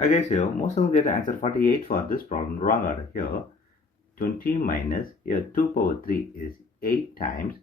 Hi guys, here most of them get answer 48 for this problem. Wrong order here. 20 minus here 2 power 3 is 8 times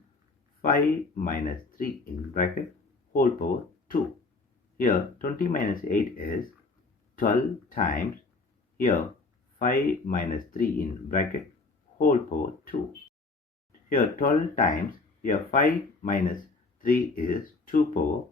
5 minus 3 in bracket whole power 2. Here 20 minus 8 is 12 times here 5 minus 3 in bracket whole power 2. Here 12 times here 5 minus 3 is 2 power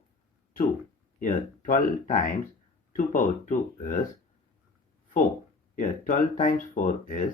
2. Here 12 times 2 power 2 is 4. Here 12 times 4 is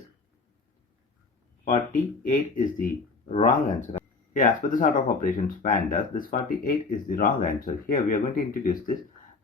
48 is the wrong answer. Here as per this order of operations PEMDAS, this 48 is the wrong answer. Here we are going to introduce this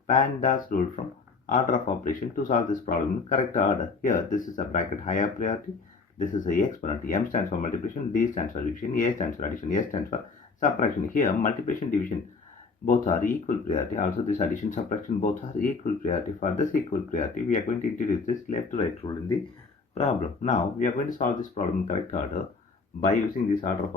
PEMDAS rule from order of operation to solve this problem in correct order. Here this is a bracket higher priority. This is a exponent. M stands for multiplication, D stands for division, A stands for addition, S stands for subtraction. Here multiplication, division both are equal priority. Also this addition, subtraction both are equal priority. For this equal priority we are going to introduce this left to right rule in the problem. Now we are going to solve this problem in correct order by using this order of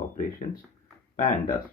operations PEMDAS.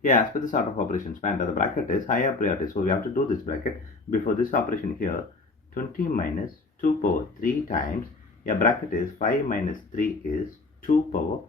Here as per this order of operations PEMDAS, the bracket is higher priority, so we have to do this bracket before this operation. Here 20 minus 2 power 3 times a bracket is 5 minus 3 is 2 power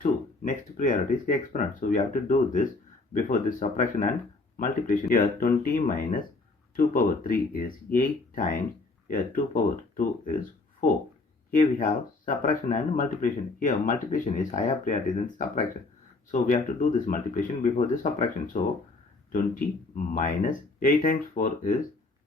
2. Next priority is the exponent, so we have to do this before this subtraction and multiplication. Here 20 minus 2 power 3 is 8 times here 2 power 2 is 4. Here we have subtraction and multiplication. Here multiplication is higher priority than subtraction, so we have to do this multiplication before this subtraction. So 20 minus 8 times 4 is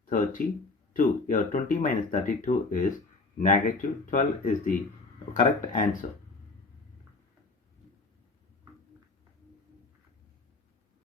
32. Here 20 minus 32 is negative 12 is the correct answer.